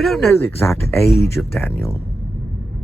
We don't know the exact age of Daniel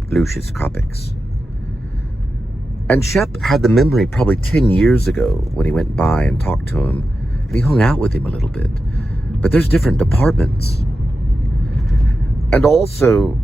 Lucius Coppix. And Shep had the memory probably 10 years ago when he went by and talked to him, and he hung out with him a little bit. But there's different departments. And also,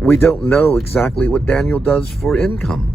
we don't know exactly what Daniel does for income.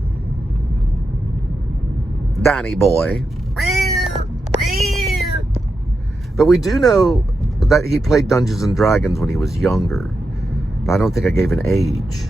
Danny boy. But we do know that he played Dungeons and Dragons when he was younger. But I don't think I gave an age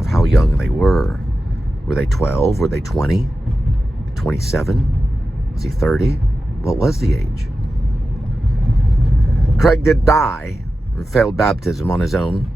of how young they were. Were they 12? Were they 20? 27? Was he 30? What was the age? Craig did die and failed baptism on his own.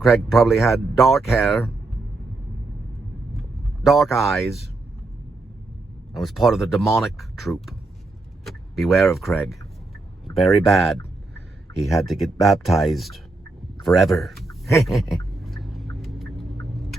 Craig probably had dark hair, dark eyes, and was part of the demonic troupe. Beware of Craig. Very bad. He had to get baptized forever.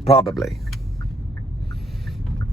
Probably.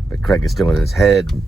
But Craig is still in his head.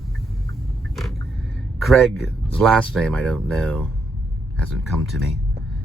Craig's last name, I don't know. Hasn't come to me.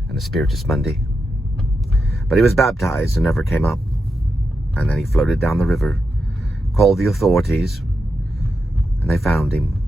And the Spiritus Mundi. But he was baptized and never came up. And then he floated down the river, called the authorities, and they found him.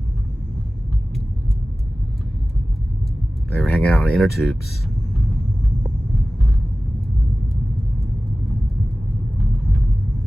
They were hanging out on inner tubes.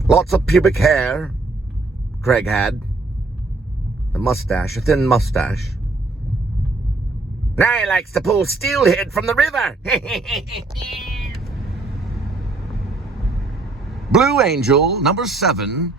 Lots of pubic hair, Craig had. A mustache, a thin mustache. Now he likes to pull steelhead from the river. Blue Angel, number 7,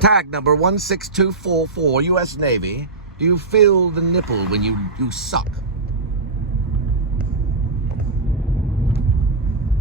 tag number 16244, U.S. Navy. Do you feel the nipple when you suck?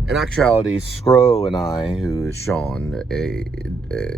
In actuality, Scro and I, who is Sean,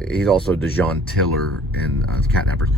he's also DeJean Tiller in Catnappers.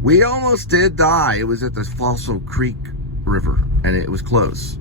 We almost did die. It was at the Fossil Creek River, and it was close.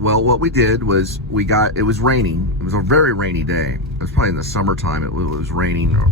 Well, what we did was it was raining. It was a very rainy day. It was probably in the summertime. It was raining, or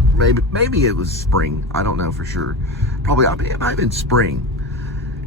maybe it was spring. I don't know for sure. Probably, it might have been spring.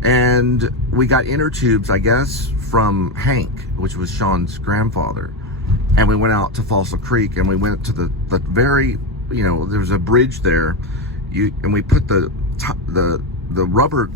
And we got inner tubes, I guess, from Hank, which was Sean's grandfather. And we went out to Fossil Creek, and we went to the very, there was a bridge there, and we put the rubber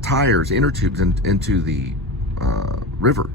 tires, inner tubes, into the river,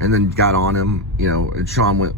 and then got on him, and Sean went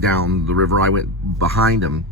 down the river. I went behind him,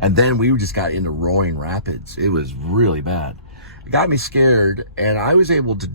and then we just got into roaring rapids. It was really bad. It got me scared, and I was able to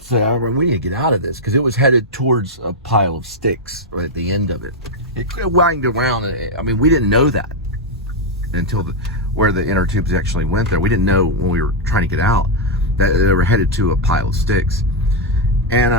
say, oh, we need to get out of this, because it was headed towards a pile of sticks right at the end of it. It could have wound around, and we didn't know that until where the inner tubes actually went there. We didn't know when we were trying to get out that they were headed to a pile of sticks. And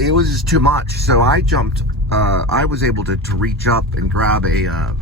it was just too much. So I jumped, I was able to reach up and grab a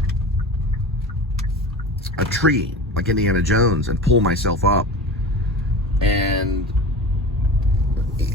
tree, like Indiana Jones, and pull myself up. And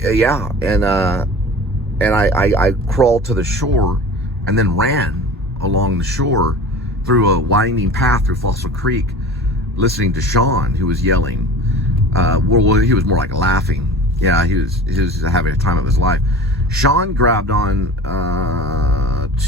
yeah, and I crawled to the shore and then ran along the shore through a winding path through Fossil Creek, listening to Sean, who was yelling. Well, he was more like laughing. Yeah, he was having a time of his life. Sean grabbed on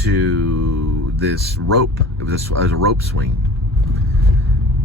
to this rope. It was a rope swing,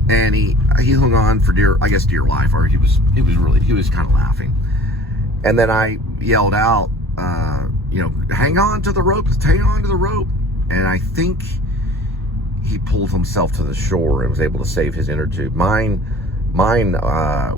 and he hung on for dear life, or he was kind of laughing. And then I yelled out, hang on to the rope, hang on to the rope. And I think he pulled himself to the shore and was able to save his inner tube. Mine,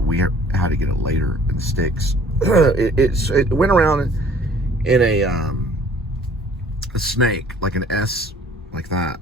we had to get it later in the sticks. It went around in a snake, like an S, like that.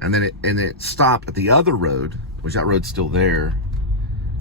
And then it stopped at the other road, which that road's still there.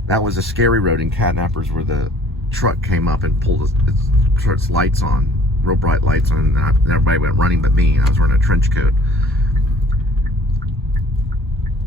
That was a scary road in Catnappers, where the truck came up and pulled its lights on, real bright lights on, and everybody went running but me. I was wearing a trench coat.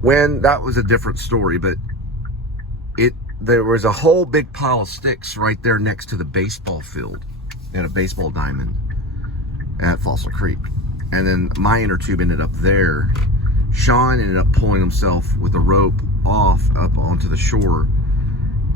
When that was a different story, but there was a whole big pile of sticks right there next to the baseball field. They had a baseball diamond at Fossil Creek, and then my inner tube ended up there. Sean ended up pulling himself with a rope off up onto the shore,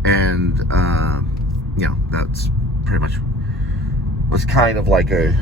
and that's pretty much was kind of like a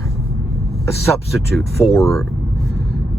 substitute for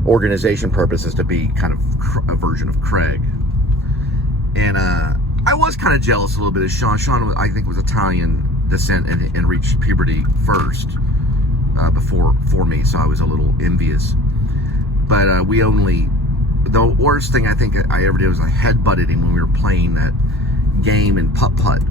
organization purposes to be kind of a version of Craig. And I was kind of jealous a little bit of Sean. Sean, I think, was Italian descent and reached puberty first before me, so I was a little envious. But the worst thing I think I ever did was I headbutted him when we were playing that game in putt-putt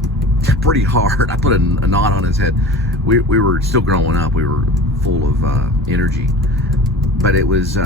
pretty hard. I put a knot on his head. We were still growing up. We were full of energy. But it was,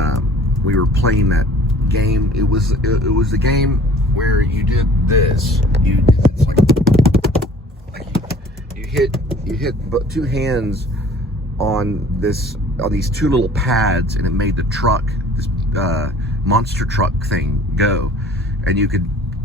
we were playing that game. It was the game where you did this. It's like you hit two hands on these two little pads, and it made the truck, this monster truck thing, go. And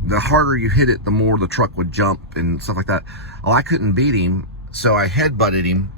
the harder you hit it, the more the truck would jump and stuff like that. Oh, I couldn't beat him, so I headbutted him,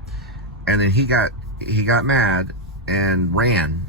and then he got mad and ran,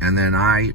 and then I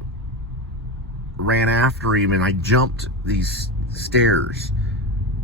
ran after him, and I jumped these stairs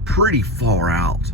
pretty far out.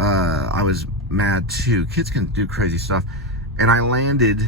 I was mad too. Kids can do crazy stuff. And I landed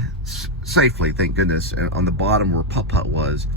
safely, thank goodness, on the bottom where putt-putt was.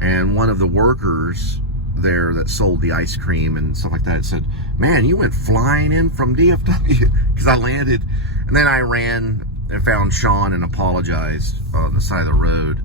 And one of the workers there that sold the ice cream and stuff like that said, "Man, you went flying in from DFW," because I landed. And then I ran and found Sean and apologized on the side of the road.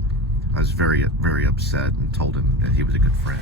I was very, very upset and told him that he was a good friend.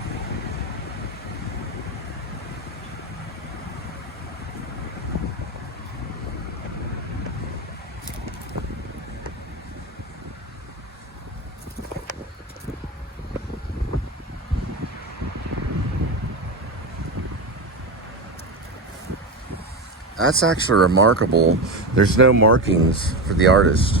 That's actually remarkable. There's no markings for the artist.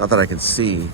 Not that I can see.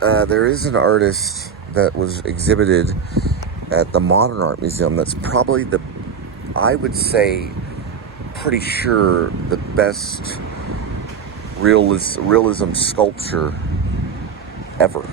There is an artist that was exhibited at the Modern Art Museum that's probably I would say, pretty sure the best realism sculpture ever.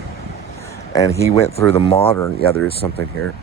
And he went through the modern, yeah, there is something here.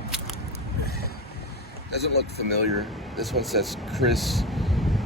Doesn't look familiar. This one says Chris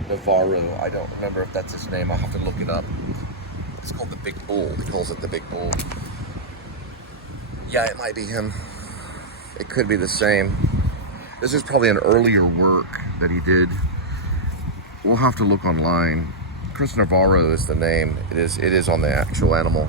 Navarro. I don't remember if that's his name. I'll have to look it up. It's called the Big Bull. He calls it the Big Bull. Yeah, it might be him. It could be the same. This is probably an earlier work that he did. We'll have to look online. Chris Navarro is the name. It is on the actual animal.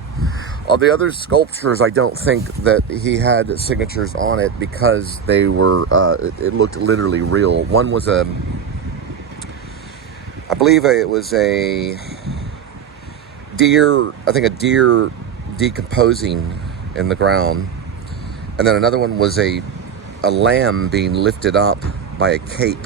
All the other sculptures, I don't think that he had signatures on it because they were, it looked literally real. One was I believe it was a deer, I think a deer decomposing in the ground. And then another one was a lamb being lifted up by a cape,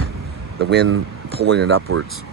the wind pulling it upwards.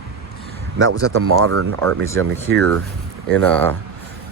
And that was at the Modern Art Museum here in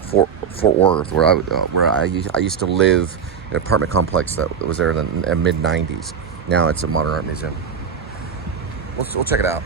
Fort Worth, where I used to live in an apartment complex that was there in the mid '90s. Now it's a modern art museum. We'll check it out.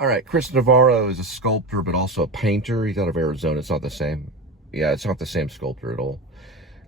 All right, Chris Navarro is a sculptor, but also a painter. He's out of Arizona. It's not the same. Yeah, it's not the same sculptor at all.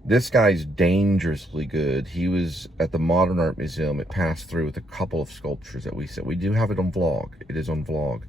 This guy's dangerously good. He was at the Modern Art Museum. It passed through with a couple of sculptures that we said. We do have it on vlog. It is on vlog.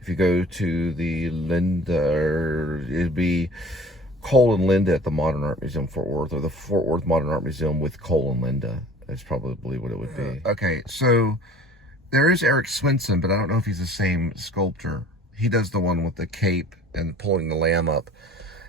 If you go to the Linda, or it'd be Cole and Linda at the Modern Art Museum, Fort Worth, or the Fort Worth Modern Art Museum with Cole and Linda. That's probably what it would be. Okay, so there is Eric Swinson, but I don't know if he's the same sculptor. He does the one with the cape and pulling the lamb up.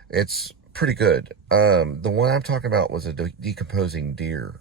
It's pretty good. The one I'm talking about was a decomposing deer.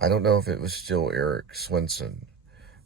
I don't know if it was still Eric Swinson,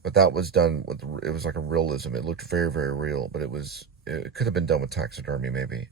but that was done with, it was like a realism. It looked very, very real, but it could have been done with taxidermy maybe.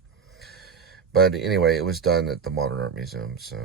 But anyway, it was done at the Modern Art Museum, so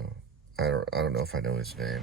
I don't know if I know his name.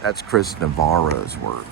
That's Chris Navarro's work.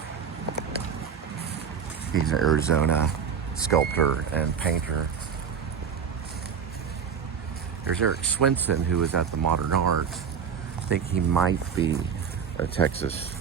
He's an Arizona sculptor and painter. There's Eric Swinson, who was at the Modern Art. I think he might be a Texas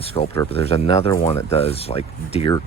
sculptor, but there's another one that does like deer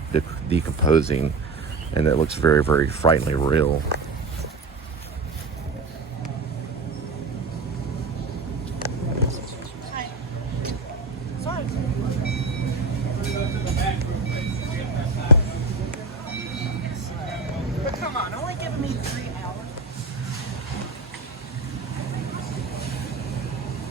decomposing, and it looks very, very frighteningly real. Hi. Sorry. But come on, only giving me 3 hours.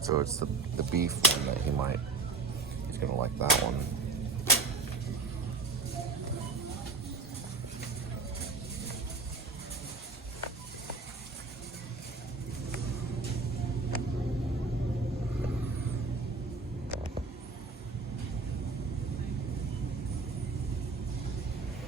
So it's the beef one that he's gonna like that one.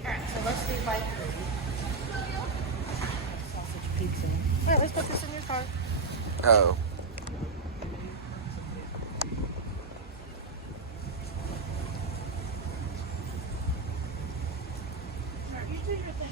Alright, so let's do like sausage pizza. Alright, let's put this in your car. Oh. You do your thing.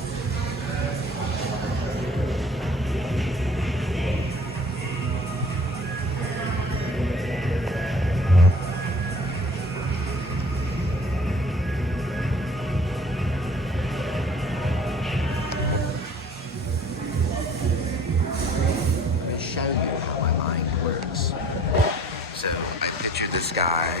Guy,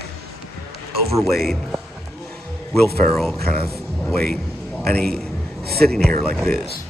overweight, Will Ferrell kind of weight, and he sitting here like this.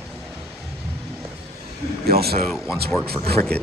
He also once worked for Cricket,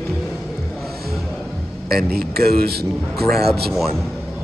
and he goes and grabs one,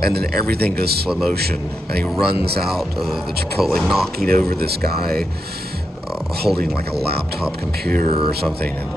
and then everything goes slow motion, and he runs out of the Chipotle, knocking over this guy holding like a laptop computer or something, and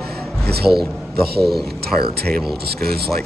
the whole entire table just goes like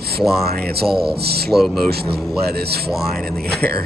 flying. It's all slow motion, with lettuce flying in the air.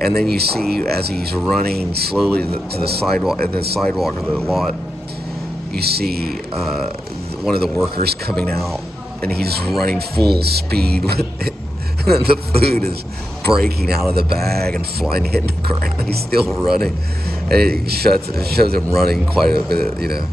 And then you see as he's running slowly to the sidewalk, and the sidewalk of the lot, you see one of the workers coming out, and he's running full speed. And the food is breaking out of the bag and flying, hitting the ground. He's still running, and it shows him running quite a bit, you know.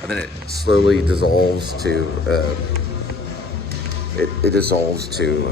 And then it slowly dissolves to. It dissolves to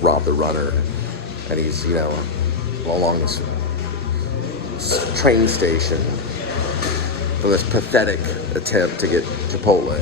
rob the runner, and he's, you know, along this train station, for this pathetic attempt to get Chipotle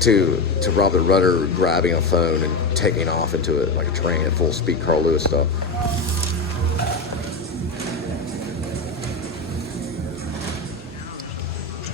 to Robert Rudder grabbing a phone and taking off into it like a train at full speed, Carl Lewis stuff.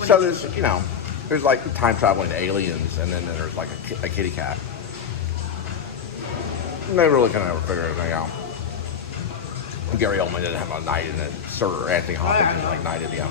So there's, you know, there's like time traveling aliens, and then there's like a kitty cat. And they really couldn't ever figure anything out. Gary Oldman didn't have a night in it. Sir Anthony Hopkins didn't like night in the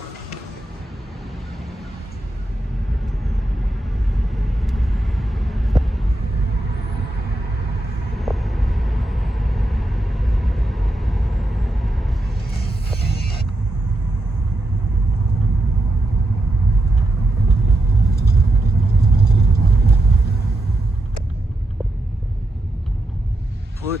Put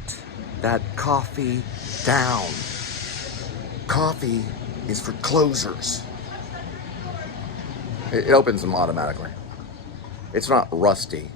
that coffee down. Coffee is for closers. It opens them automatically. It's not rusty.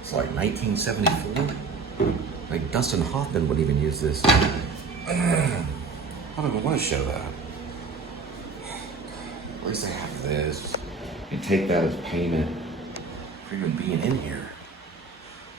It's like 1974. Like Dustin Hoffman wouldn't even use this. I don't even want to show that. At least I have this. And take that as payment for even being in here.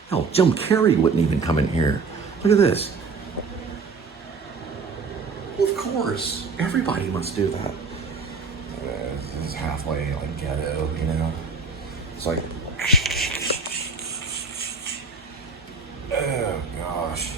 Hell, Jim Carrey wouldn't even come in here. Look at this. Well, of course. Everybody must do that. This is halfway like ghetto, you know? It's like... Oh gosh.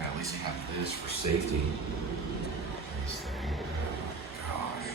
At least I have this for safety. Gosh.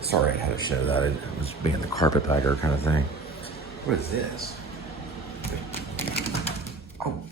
Sorry I had to show that. It was being the carpetbagger kind of thing. What is this? Oh.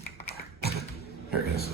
Here it is.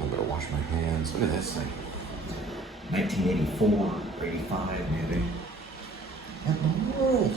I better wash my hands. Look at this thing. 1984, 85 maybe. What in the world?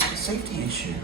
A safety issue.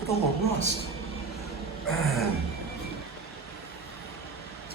Look at all the rust. It's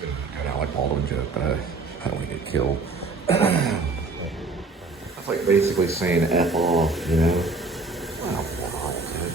an Alec Baldwin joke, but I don't want to get killed. That's like basically saying F off, you know? Well, wow, dude.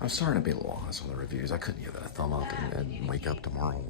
I'm starting to be a little honest on the reviews. I couldn't give that a thumb up and wake up tomorrow.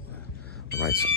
The right side.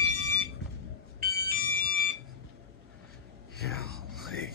Yeah, like,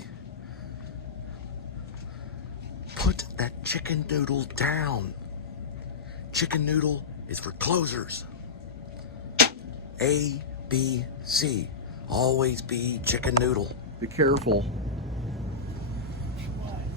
put that chicken noodle down. Chicken noodle is for closers. A.D.W.C. Always be chicken noodle. Be careful.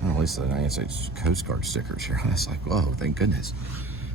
Well, at least the United States Coast Guard stickers here. I was like, whoa, thank goodness.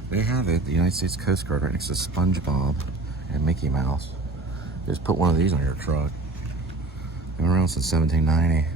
They have it, the United States Coast Guard, right next to SpongeBob and Mickey Mouse. Just put one of these on your truck. Been around since 1790.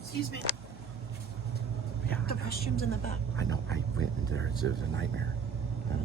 Excuse me. Yeah. The restrooms in the back. I know. I went in there. It was a nightmare.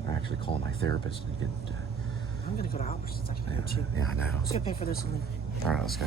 I actually called my therapist and get. I'm gonna go to Albertsons. I can go too. Yeah, I know. Let's go pay for this one. All right, let's go.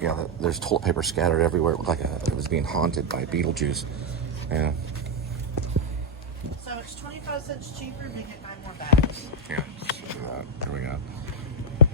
Yeah, there's toilet paper scattered everywhere. It looked like it was being haunted by Beetlejuice. Yeah. So it's 25 cents cheaper to get 9 more bags. Yeah. There we go.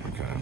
Okay.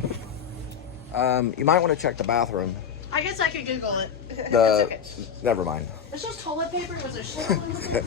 You might want to check the bathroom. I guess I could Google it. It's The okay. Never mind. It's just toilet paper. Was there shit all over it?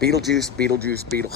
Beetlejuice, Beetlejuice, Beetle.